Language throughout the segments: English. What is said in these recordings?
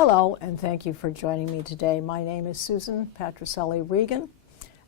Hello, and thank you for joining me today. My name is Susan Patricelli-Regan,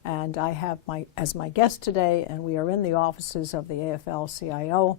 and I have as my guest today, and we are in the offices of the AFL CIO,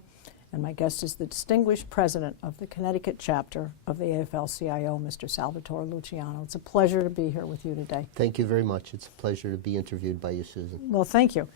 and my guest is the distinguished president of the Connecticut chapter of the AFL CIO, Mr. Salvatore Luciano. It's a pleasure to be here with you today. Thank you very much. It's a pleasure to be interviewed by you, Susan. Well, thank you.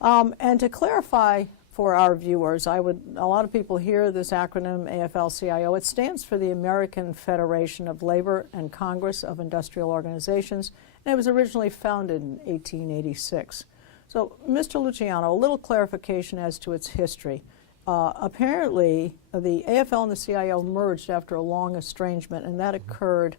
And to clarify for our viewers, a lot of people hear this acronym AFL-CIO. It stands for the American Federation of Labor and Congress of Industrial Organizations, and it was originally founded in 1886. So, Mr. Luciano, a little clarification as to its history. Apparently, the AFL and the CIO merged after a long estrangement, and that occurred,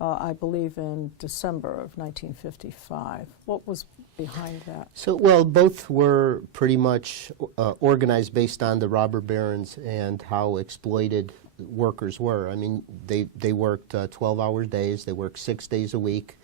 I believe, in December of 1955. What was behind that? So, well, both were pretty much organized based on the robber barons and how exploited workers were. I mean, they worked 12-hour days. They worked 6 days a week,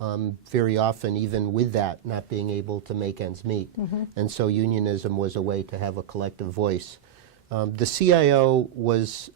very often even with that not being able to make ends meet. And so unionism was a way to have a collective voice. The CIO was,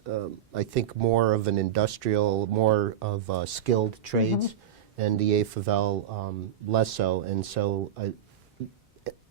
I think, more of an industrial, more of skilled trades, and the AFL less so. And so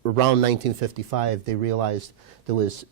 around 1955, they realized there was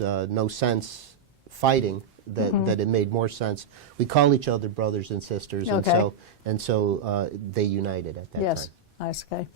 no sense fighting, that it made more sense. We call each other brothers and sisters, okay. and so they united at that time. Yes, nice, okay.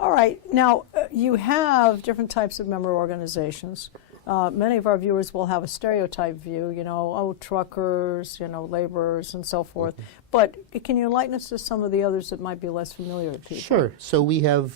All right, now you have different types of member organizations. Many of our viewers will have a stereotype view, you know, oh, truckers, you know, laborers, and so forth. But can you enlighten us to some of the others that might be less familiar to people? Sure. So we have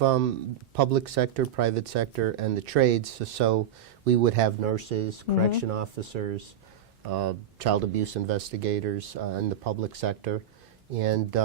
public sector, private sector, and the trades. So we would have nurses, correction officers, child abuse investigators in the public sector, and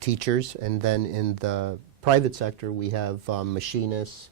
teachers. And then in the private sector, we have machinists.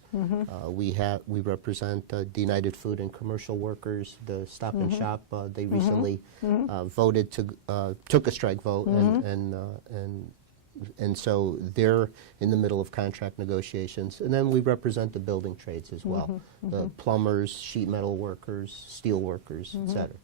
We represent the United Food and Commercial Workers, the Stop and Shop. They recently voted to took a strike vote, and so they're in the middle of contract negotiations. And then we represent the building trades as well, the plumbers, sheet metal workers, steel workers, et cetera.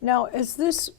Now, is this,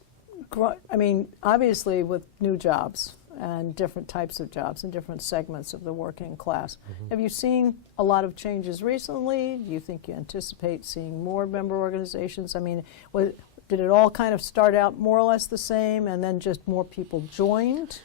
I mean, obviously with new jobs and different types of jobs and different segments of the working class, have you seen a lot of changes recently? Do you think you anticipate seeing more member organizations? I mean, did it all kind of start out more or less the same and then just more people joined?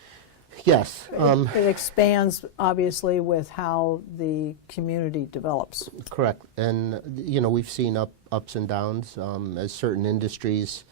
Yes. It expands, obviously, with how the community develops. Correct. And, you know, we've seen ups and downs as certain industries.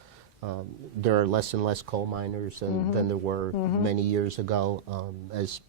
There are less and less coal miners than there were many years ago as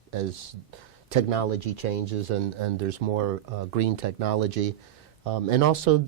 technology changes and there's more green technology. And also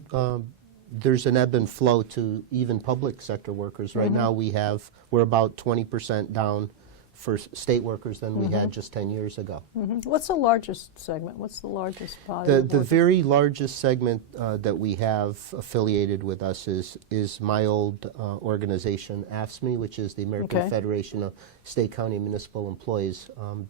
there's an ebb and flow to even public sector workers. Right now we're about 20% down for state workers than we had just 10 years ago. What's the largest segment? What's the largest body? The very largest segment that we have affiliated with us is my old organization, AFSCME, which is the American Federation of State, County, and Municipal Employees.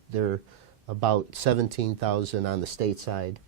There are about 17,000 on the state side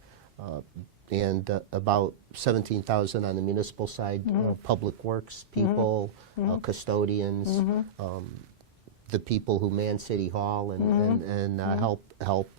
and about 17,000 on the municipal side, public works people, custodians, the people who man City Hall and help.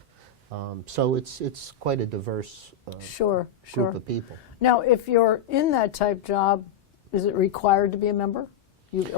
So it's quite a diverse group of people. Now, if you're in that type job, is it required to be a member?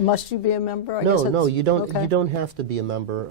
Must you be a member? No, you don't. You don't have to be a member.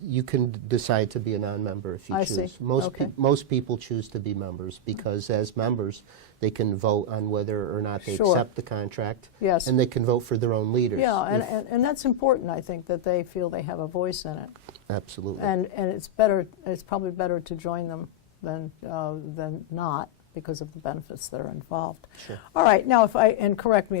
You can decide to be a non-member if you choose. Most people choose to be members because, as members, they can vote on whether or not they accept the contract. Yes. And they can vote for their own leaders. Yeah, and that's important. I think that they feel they have a voice in it. Absolutely. And it's better. It's probably better to join them than not, because of the benefits that are involved. Sure. All right, now and correct me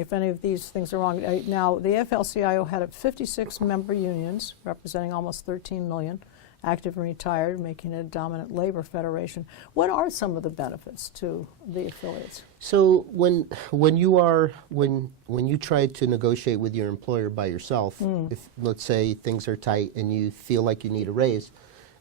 if any of these things are wrong. Now, the AFL-CIO had 56 member unions representing almost 13 million, active and retired, making it a dominant labor federation. What are some of the benefits to the affiliates? So when you try to negotiate with your employer by yourself, if let's say things are tight and you feel like you need a raise,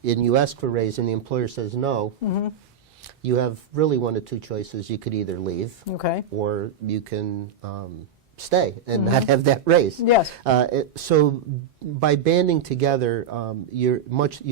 and you ask for a raise and the employer says no, you have really one of two choices. You could either leave, or you can stay and not have that raise. Yes. So by banding together, you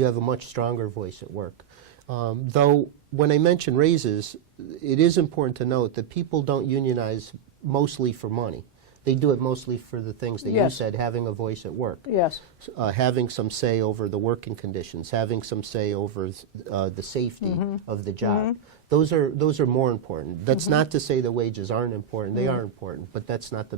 have a much stronger voice at work. Though when I mention raises, it is important to note that people don't unionize mostly for money. They do it mostly for the things that you Yes. said, having a voice at work. Yes. Having some say over the working conditions, having some say over the safety of the job. Those are more important. That's not to say the wages aren't important. They are important, but that's not the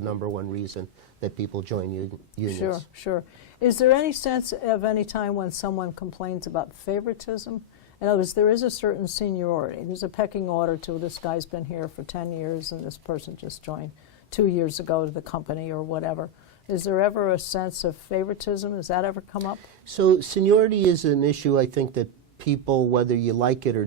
number one reason that people join unions. Sure, sure. Is there any sense of any time when someone complains about favoritism? In other words, there is a certain seniority. There's a pecking order to this guy's been here for 10 years and this person just joined 2 years ago to the company or whatever. Is there ever a sense of favoritism? Has that ever come up? So seniority is an issue, I think, that people, whether you like it or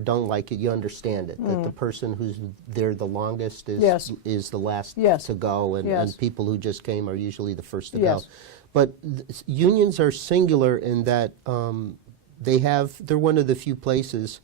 don't like it, you understand it. That the person who's there the longest is the last to go, and people who just came are usually the first to go. But unions are singular in that they're one of the few places,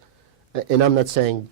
and I'm not saying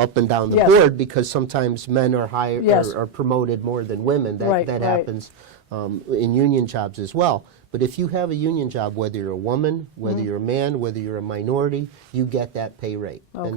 up and down the board, because sometimes men are higher are promoted more than women. That happens in union jobs as well. But if you have a union job, whether you're a woman, whether you're a man, whether you're a minority, you get that pay rate. Okay.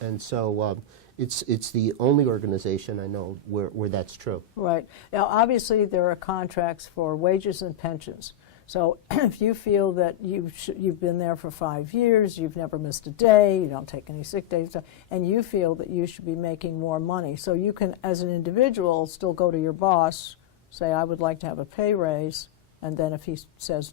And so it's the only organization I know where that's true. Right. Now, obviously, there are contracts for wages and pensions. So if you feel that you've been there for 5 years, you've never missed a day, you don't take any sick days, and you feel that you should be making more money, so you can, as an individual, still go to your boss, say, I would like to have a pay raise, and then if he says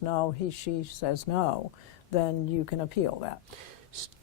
no, she says no, then you can appeal that.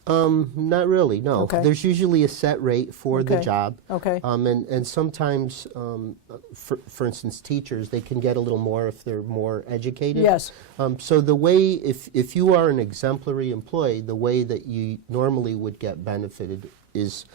Not really, no. Okay. There's usually a set rate for the job. Okay. And sometimes, for instance, teachers, they can get a little more if they're more educated. Yes. So the way, if you are an exemplary employee, the way that you normally would get benefited is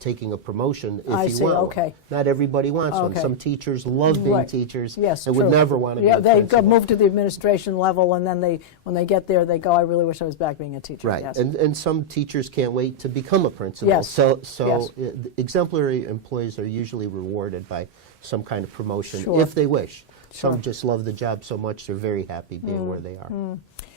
taking a promotion if you want one. Not everybody wants one. Some teachers love being teachers and would never want to be a they principal. move to the administration level, and then when they get there, they go, I really wish I was back being a teacher. Right, Yes. and some teachers can't wait to become a principal. Yes. So exemplary employees are usually rewarded by some kind of promotion if they wish. Some just love the job so much they're very happy being where they are.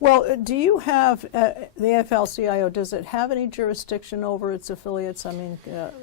Well, do you have, the AFL CIO, does it have any jurisdiction over its affiliates, I mean,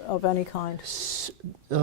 of any kind? I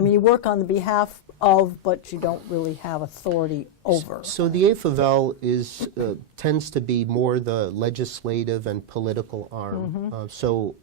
mean, you work on the behalf of, but you don't really have authority over. So the AFL tends to be more the legislative and political arm. So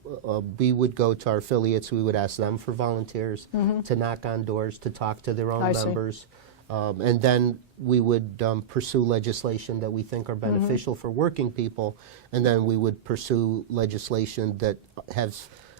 we would go to our affiliates, we would ask them for volunteers to knock on doors, to talk to their own members. And then we would pursue legislation that we think are beneficial for working people, and then we would pursue legislation that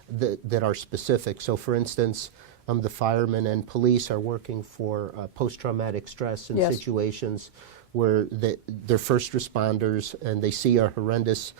that are specific. So, for instance, the firemen and police are working for post-traumatic stress in situations where they're first responders and they see a horrendous,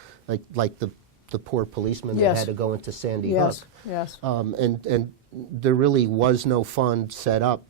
like the poor policeman that had to go into Sandy Hook. And there really was no fund set up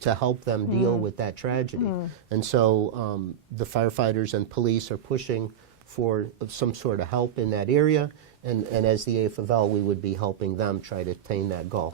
to help them deal with that tragedy. And so the firefighters and police are pushing for some sort of help in that area, and as the AFL, we would be helping them try to attain that goal.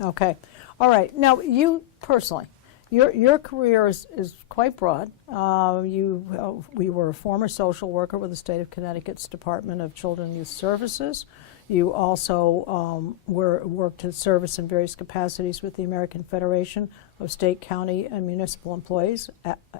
Okay. All right. Now, you personally, your career is quite broad. We were a former social worker with the state of Connecticut's Department of Children and Youth Services. You also worked in service in various capacities with the American Federation of State, County, and Municipal Employees,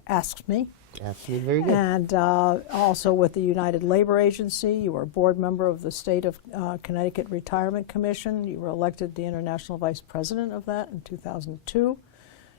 AFSCME. Absolutely, very good. And also with the United Labor Agency. You were a board member of the State of Connecticut Retirement Commission. You were elected the International Vice President of that in 2002.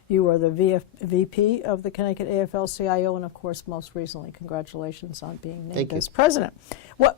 You were the VP of the Connecticut AFL CIO, and of course, most recently, congratulations on being named as president. What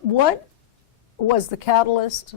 was the catalyst?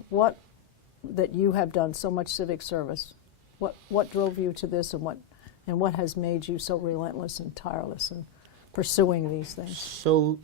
That you have done so much civic service? What drove you to this, and what has made you so relentless and tireless in pursuing these things? So,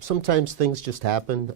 sometimes things just happened.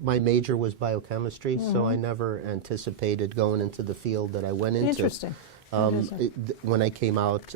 My major was biochemistry, so I never anticipated going into the field that I went into. Interesting. When I came out,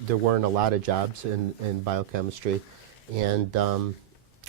there weren't a lot of jobs in biochemistry, and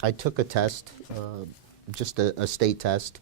I took a test, just a state test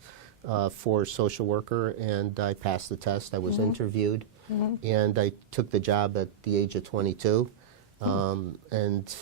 for social worker, and I passed the test. I was interviewed, and I took the job at the age of 22. And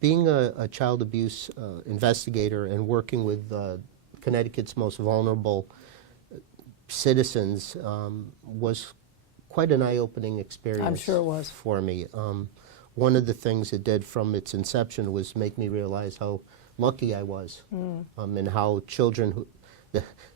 being a child abuse investigator and working with Connecticut's most vulnerable citizens was quite an eye-opening experience. I'm sure it was. For me. One of the things it did from its inception was make me realize how lucky I was, and how children,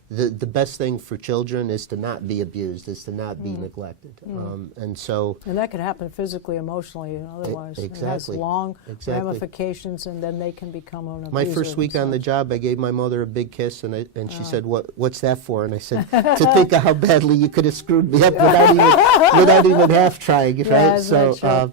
the best thing for children is to not be abused, is to not be neglected. And so... And that can happen physically, emotionally, and otherwise. Exactly. It has long ramifications, and then they can become an abuser. My first week on the job, I gave my mother a big kiss, and she said, "What's that for?" And I said, "To think of how badly you could have screwed me up without even half trying." Right? Yeah, So,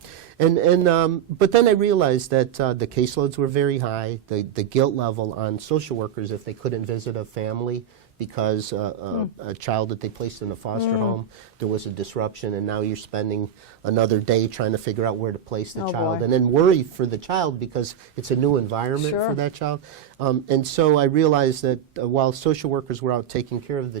but then I realized that the caseloads were very high. The guilt level on social workers if they couldn't visit a family because a child that they placed in a foster home, there was a disruption, and now you're spending another day trying to figure out where to place the child, boy. and then worry for the child because it's a new environment for that child. And so I realized that while social workers were out taking care of the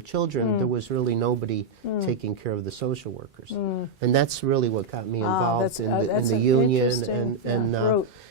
children, there was really nobody taking care of the social workers. And that's really what got me involved in the union.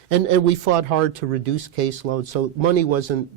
And we fought hard to reduce caseload, so money wasn't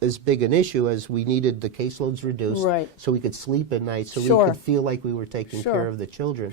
as big an issue as we needed the caseloads reduced, so we could sleep at night, so we could feel like we were taking care of the children.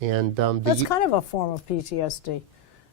And that's kind of a form of PTSD.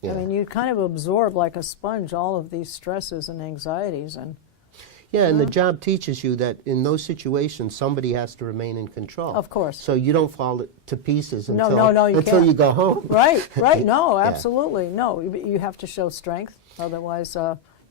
I mean, you kind of absorb like a sponge all of these stresses and anxieties, and and the job teaches you that in those situations somebody has to remain in control. Of course. So you don't fall to pieces until you go home. Right. No, absolutely. No, you have to show strength, otherwise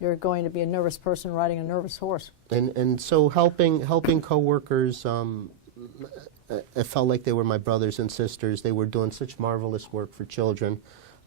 you're going to be a nervous person riding a nervous horse. And so helping coworkers, I felt like they were my brothers and sisters. They were doing such marvelous work for children,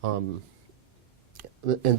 and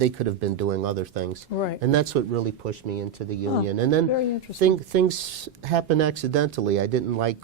they could have been doing other things. Right. And that's what really pushed me into the union. And then very interesting. Things happened accidentally. I didn't like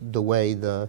the way the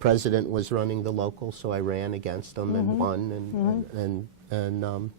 president was running the local, so I ran against him and won. And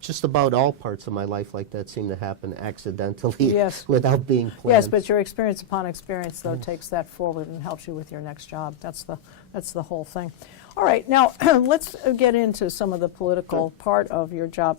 just about all parts of my life like that seem to happen accidentally without being planned. Yes, but your experience upon experience, though, takes that forward and helps you with your next job. That's the whole thing. All right, now let's get into some of the political part of your job.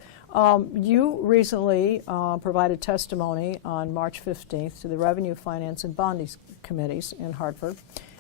You recently provided testimony on March 15th to the Revenue, Finance, and Bonding Committees in Hartford.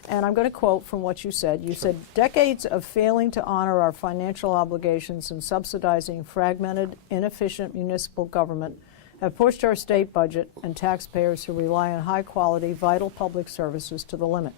And I'm going to quote from what you said. You said, "Decades of failing to honor our financial obligations and subsidizing fragmented, inefficient municipal government have pushed our state budget and taxpayers who rely on high-quality, vital public services to the limit.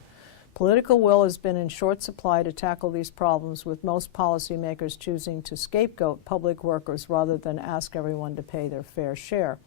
Political will has been in short supply to tackle these problems, with most policymakers choosing to scapegoat public workers rather than ask everyone to pay their fair share."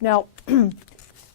Now,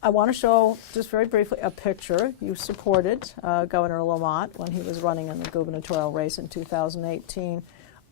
I want to show, just very briefly, a picture. You supported Governor Lamont when he was running in the gubernatorial race in 2018.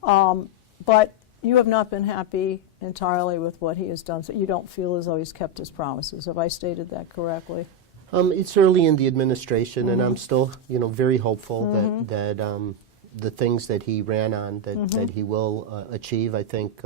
But you have not been happy entirely with what he has done, so you don't feel as though he's kept his promises. Have I stated that correctly? It's early in the administration, and I'm still, very hopeful that the things that he ran on, that he will achieve. I think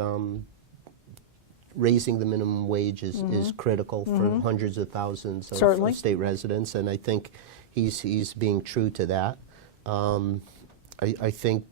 raising the minimum wage is critical for hundreds of thousands of state residents, and I think he's being true to that. I think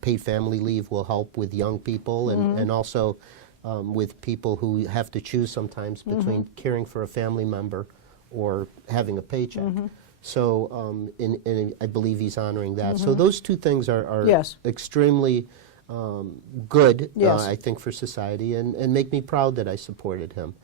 paid family leave will help with young people and also with people who have to choose sometimes between caring for a family member or having a paycheck. So and I believe he's honoring that. So those two things are extremely good, I think, for society, and make me proud that I supported him.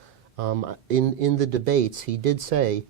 In the debates, he did say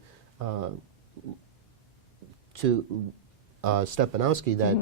to Stepanowski that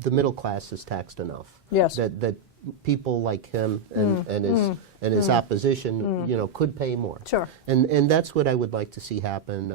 the middle class is taxed enough. That people like him and his opposition, could pay more. And that's what I would like to see happen,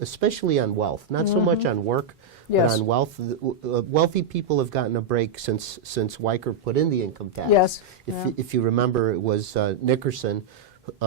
especially on wealth, not so much on work, but on wealth. Wealthy people have gotten a break since Weicker put in the income tax. If you remember, it was Nickerson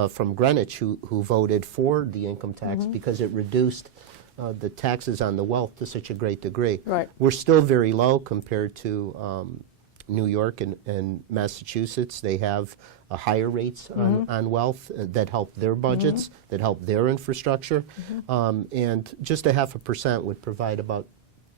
from Greenwich who voted for the income tax because it reduced the taxes on the wealth to such a great degree. We're still very low compared to New York and Massachusetts. They have higher rates on wealth that help their budgets, that help their infrastructure, and just a 0.5% would provide about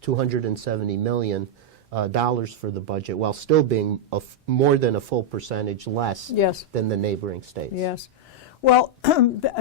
$270 million for the budget, while still being more than a full percentage less Yes. than the neighboring states. Yes. Well,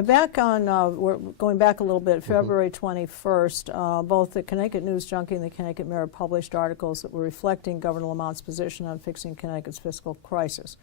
back on, we're going back a little bit, February 21st, both the Connecticut News Junkie and the Connecticut Mirror published articles that were reflecting Governor Lamont's position on fixing Connecticut's fiscal crisis.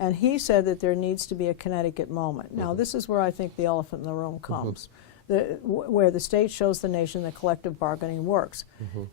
And he said that there needs to be a Connecticut moment. Now, this is where I think the elephant in the room comes, where the state shows the nation that collective bargaining works.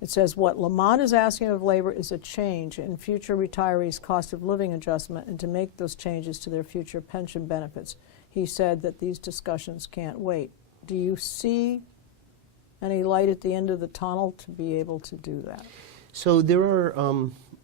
It says what Lamont is asking of labor is a change in future retirees' cost of living adjustment and to make those changes to their future pension benefits. He said that these discussions can't wait. Do you see any light at the end of the tunnel to be able to do that? So there are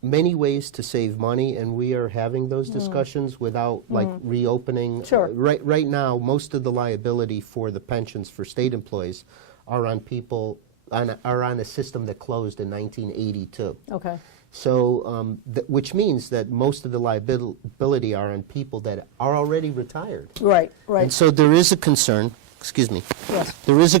many ways to save money, and we are having those discussions without like reopening. Sure. Right now, most of the liability for the pensions for state employees are on people are on a system that closed in 1982. Okay. So, which means that most of the liability are on people that are already retired. Right, right. And so there is a concern, excuse me, Yes. there is a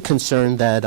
concern that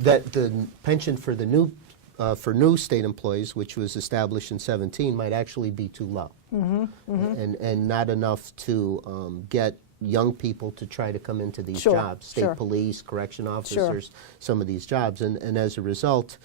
that the pension for the new state employees, which was established in 17, might actually be too low, and not enough to get young people to try to come into these jobs, state police, correction officers, some of these jobs, and as a result,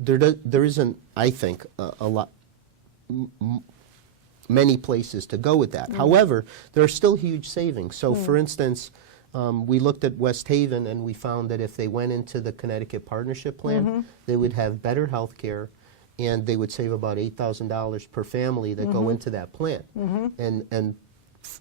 there isn't, I think, many places to go with that. However, there are still huge savings. So, for instance, we looked at West Haven, and we found that if they went into the Connecticut Partnership Plan, they would have better health care, and they would save about $8,000 per family that go into that plan. And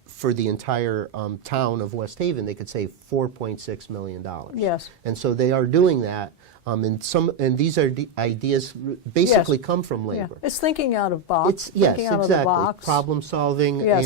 for the entire town of West Haven, they could save $4.6 million. Yes. And so they are doing that. And these are ideas basically come from labor. Yeah. It's thinking out of box. Yes, thinking out exactly. of the box. Problem solving Yes.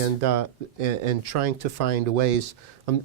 and trying to find ways.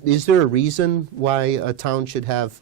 Is there a reason why a town should have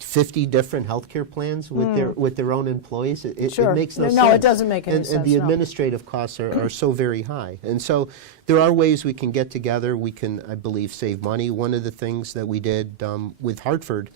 50 different healthcare plans with their own employees? It makes no sense. No, it doesn't make any sense. And the no. administrative costs are so very high. And so there are ways we can get together. We can, I believe, save money. One of the things that we did with Hartford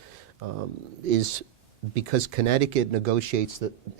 is because Connecticut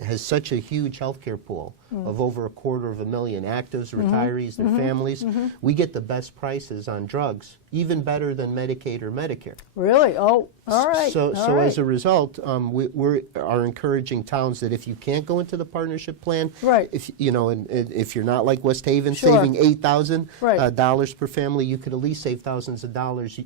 has such a huge healthcare pool of over 250,000 actives, retirees, their families, we get the best prices on drugs, even better than Medicaid or Medicare. Really? Oh, all right. So all right. as a result, we are encouraging towns that if you can't go into the partnership plan, Right. if if you're not like West Haven, Sure. saving $8,000 dollars per family, you could at least save thousands of dollars.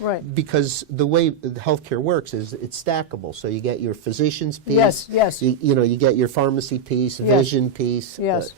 Right. Because the way healthcare works is it's stackable. So you get your physician's piece, Yes. you get your pharmacy piece, vision piece, Yes.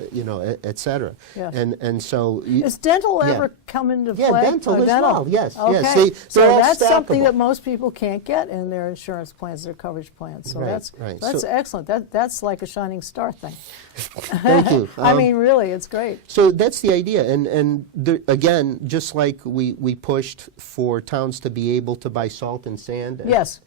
et cetera. Yes. And so Does dental ever come into play? Yeah, dental as well. Yes, Okay. yes. So They're all that's something stackable. that most people can't get in their insurance plans, their coverage plans. So Right, that's right. that's So- excellent. That's like a shining star thing. Thank you. I mean, really, it's great. So that's the idea, and again, just like we pushed for towns to be able to buy salt and sand. Yes.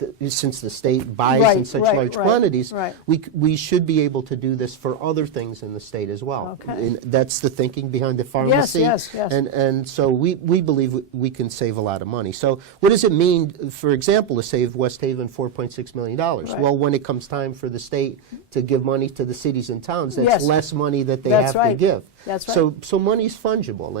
Since the state buys Right, in such right, large right, quantities, right. we should be able to do this for other things in the state as well. Okay. And that's the thinking behind the pharmacy. Yes. And so we believe we can save a lot of money. So what does it mean, for example, to save West Haven $4.6 million? Right. Well, when it comes time for the state to give money to the cities and towns, that's Yes. less money that they That's have right. to give. That's right. So money's fungible,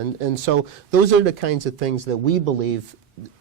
and so those are the kinds of things that we believe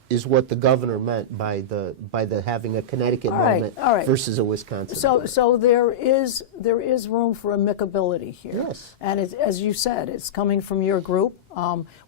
is what the governor meant by the having a Connecticut moment versus a Wisconsin moment. So there is room for amicability here. Yes. And as you said, it's coming from your group,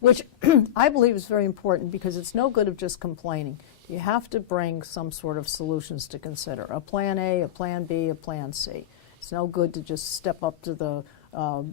which I believe is very important because it's no good of just complaining. You have to bring some sort of solutions to consider. A plan A, a plan B, a plan C. It's no good to just step up to the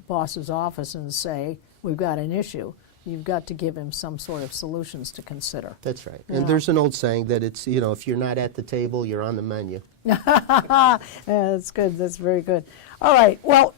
boss's office and say, we've got an issue. You've got to give him some sort of solutions to consider. That's right. Yeah. And there's an old saying that it's, if you're not at the table, you're on the menu. Yeah, that's good. That's very good. All right. Well,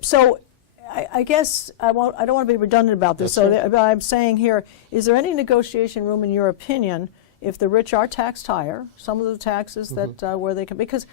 so I guess I don't want to be redundant about this. That's So right. I'm saying here, is there any negotiation room, in your opinion, if the rich are taxed higher, some of the taxes that where they can, because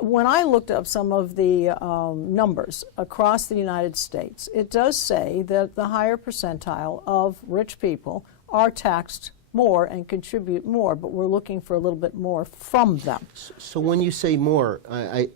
when I looked up some of the numbers across the United States, it does say that the higher percentile of rich people are taxed more and contribute more, but we're looking for a little bit more from them. So when you say more,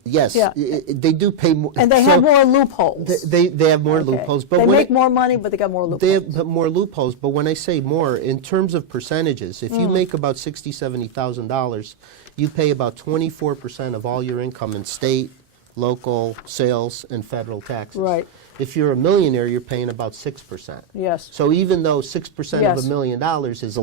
yes, Yeah. they do pay more. And they have more loopholes. They have more Okay. loopholes. But they when make more money, but they got more loopholes. They have more loopholes, but when I say more, in terms of percentages, if you make about $60,000, $70,000, you pay about 24% of all your income in state, local, sales, and federal taxes. Right. If you're a millionaire, you're paying about 6%. Yes. So even though 6% Yes. of $1 million is a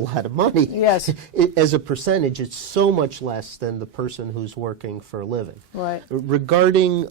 lot of money, Yes. as a percentage, it's so much less than the person who's working for a living. Right. Regarding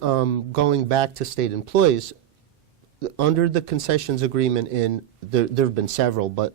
going back to state employees, under the concessions agreement there have been several, but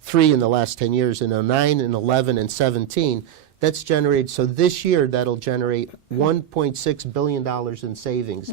3 in the last 10 years, in 09 and 11 and 17, that's generated, so this year that'll generate $1.6 billion in savings,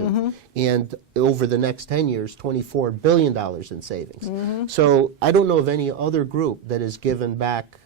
and over the next 10 years, $24 billion in savings. So I don't know of any other group that has given back,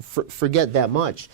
forget that much,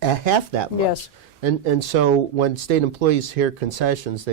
half that much. Yes. And so when state employees hear concessions,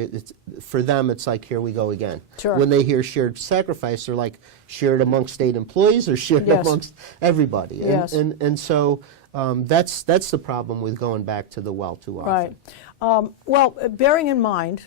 for them it's like, here we go again. Sure. When they hear shared sacrifice, they're like, shared amongst state employees or shared Yes. amongst everybody. Yes. And so that's the problem with going back to the well too often. Right. Well, bearing in mind,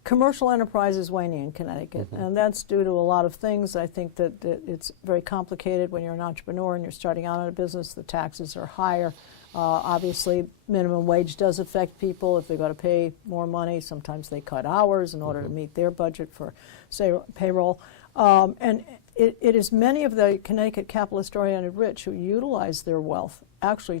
commercial enterprise is waning in Connecticut, and that's due to a lot of things. I think that it's very complicated when you're an entrepreneur and you're starting out in a business. The taxes are higher. Obviously, minimum wage does affect people. If they've got to pay more money, sometimes they cut hours in order to meet their budget for, say, payroll. And it is many of the Connecticut capitalist-oriented rich who utilize their wealth actually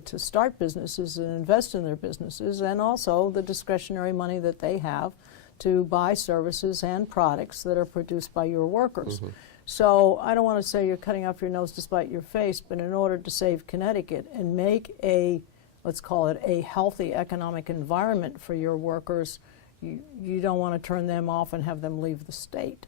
to start businesses and invest in their businesses, and also the discretionary money that they have to buy services and products that are produced by your workers. So I don't want to say you're cutting off your nose to spite your face, but in order to save Connecticut and make a, let's call it a healthy economic environment for your workers, you don't want to turn them off and have them leave the state.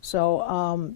So,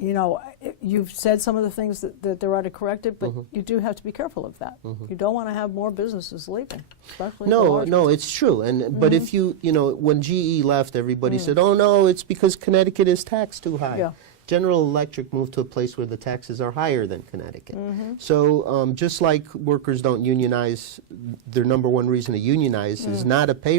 you know, you've said some of the things that there are to correct it, but you do have to be careful of that. You don't want to have more businesses leaving, especially the large No, ones. it's true. And but if you know, when GE left, everybody said, "Oh no, it's because Connecticut is taxed too high." Yeah. General Electric moved to a place where the taxes are higher than Connecticut. So just like workers don't unionize, their number one reason to unionize is not a pay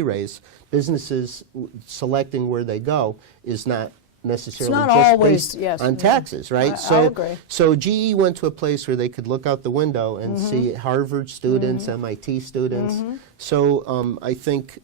raise. Businesses selecting where they go is not necessarily not just always, based yes. on taxes, right? I agree. So GE went to a place where they could look out the window and see Harvard students, MIT students. So I think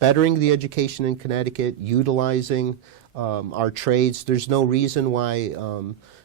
bettering the education in Connecticut, utilizing our trades. There's no reason why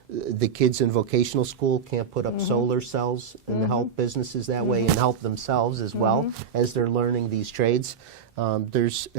the kids in vocational school can't put up solar cells and help businesses that way and help themselves as well as they're learning these trades. There's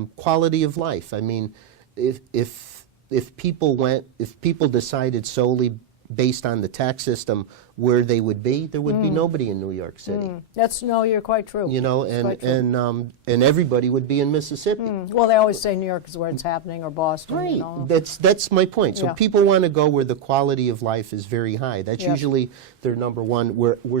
quality of life. I mean, if people decided solely based on the tax system where they would be, there would be nobody in New York City. You're quite true. You know, It's quite true. and everybody would be in Mississippi. Well, they always say New York is where it's happening, or Boston. Right. You know. That's my point. So Yeah. people want to go where the quality of life is very high. That's Yeah. usually their number one, where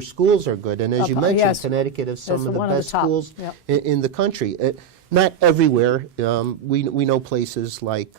schools are good. And as you mentioned, yes. Connecticut has some That's of the one of the best top. schools Yep. in the country. Not everywhere. We know places like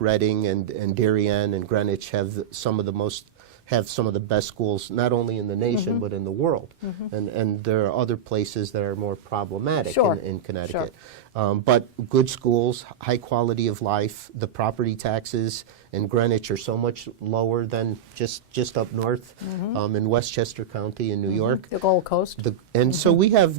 Reading and Darien and Greenwich have some of the best schools, not only in the nation but in the world. And there are other places that are more problematic Sure. in Connecticut. But good schools, high quality of life, the property taxes in Greenwich are so much lower than just up north in Westchester County in New York. The Gold Coast. And so we have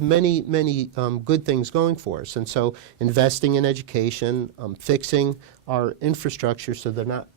many good things going for us. And so investing in education, fixing our infrastructure so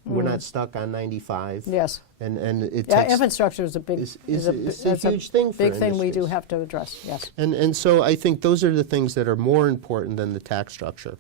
we're not stuck on 95. Yes. And it Yeah, takes infrastructure is a big, is a that's huge thing for big thing we do industries. have to address. Yes. And so I think those are the things that are more important than the tax structure.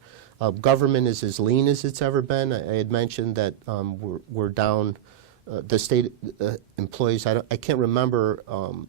Government is as lean as it's ever been. I had mentioned that we're down. The state employees, I can't remember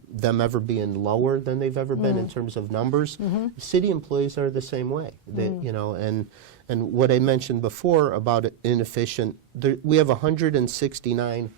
them ever being lower than they've ever been in terms of numbers. City employees are the same way. You know, and what I mentioned before about inefficient, we have 169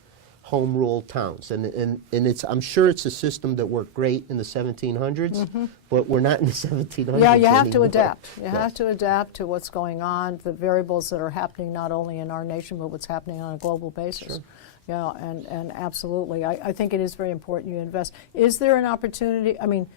home rule towns, and I'm sure it's a system that worked great in the 1700s, but we're not in the 1700s. Yeah, you have to anymore. adapt. You have to adapt to what's going on, the variables that are happening not only in our nation, but what's happening on a global basis. Yeah, and absolutely. I think it is very important you invest. Is there an opportunity, I mean,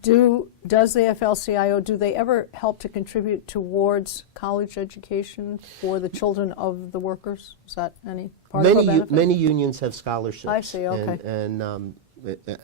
does the AFL-CIO, do they ever help to contribute towards college education for the children of the workers? Is that any part of a benefit? Many unions have scholarships. I see, okay. And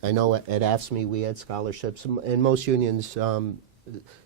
I know at AFSCME we had scholarships, and most unions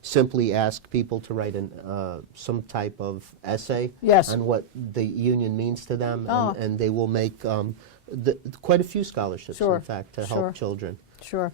simply ask people to write some type of essay Yes. on what the union means to them, Oh. and they will make quite a few scholarships, Sure, in fact, to sure. help children. Sure.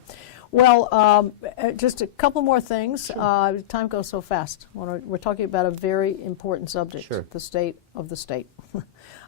Well, just a couple more things. Time goes so fast. We're talking about a very important subject, Sure. the state of the state.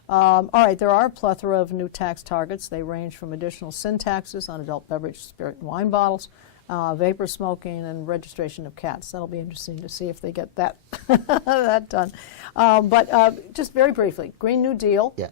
All right, there are a plethora of new tax targets. They range from additional sin taxes on adult beverage, spirit, and wine bottles, vapor smoking, and registration of cats. That'll be interesting to see if they get that that done. But just very briefly, Green New Deal. Yeah.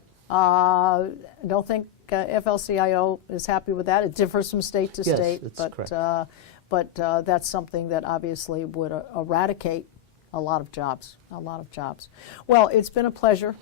Don't think AFL-CIO is happy with that. It differs from state to Yes, state, that's but correct. that's something that obviously would eradicate a lot of jobs. A lot of jobs. Well, it's been a pleasure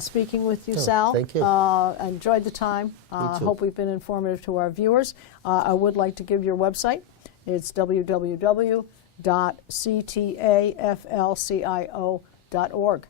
speaking with you, Sal. Thank you. I enjoyed the time. Me too. Hope we've been informative to our viewers. I would like to give your website. It's www.ctaflcio.org.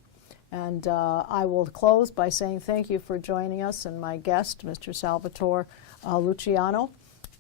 And I will close by saying thank you for joining us and my guest, Mr. Salvatore Luciano.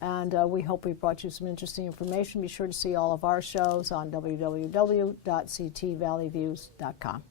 And we hope we brought you some interesting information. Be sure to see all of our shows on www.ctvalleyviews.com.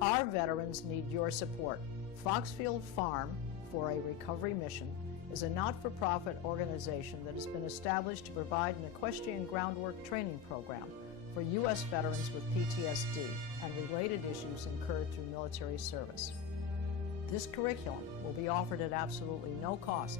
Our veterans need your support. Foxfield Farm for a Recovery Mission is a not-for-profit organization that has been established to provide an equestrian groundwork training program for U.S. veterans with PTSD and related issues incurred through military service. This curriculum will be offered at absolutely no cost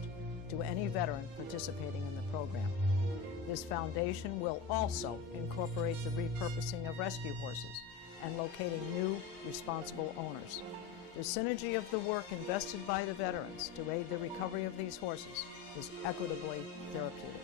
to any veteran participating in the program. This foundation will also incorporate the repurposing of rescue horses and locating new, responsible owners. The synergy of the work invested by the veterans to aid the recovery of these horses is equitably therapeutic.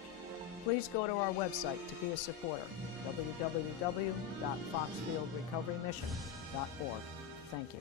Please go to our website to be a supporter, www.foxfieldrecoverymission.org. Thank you.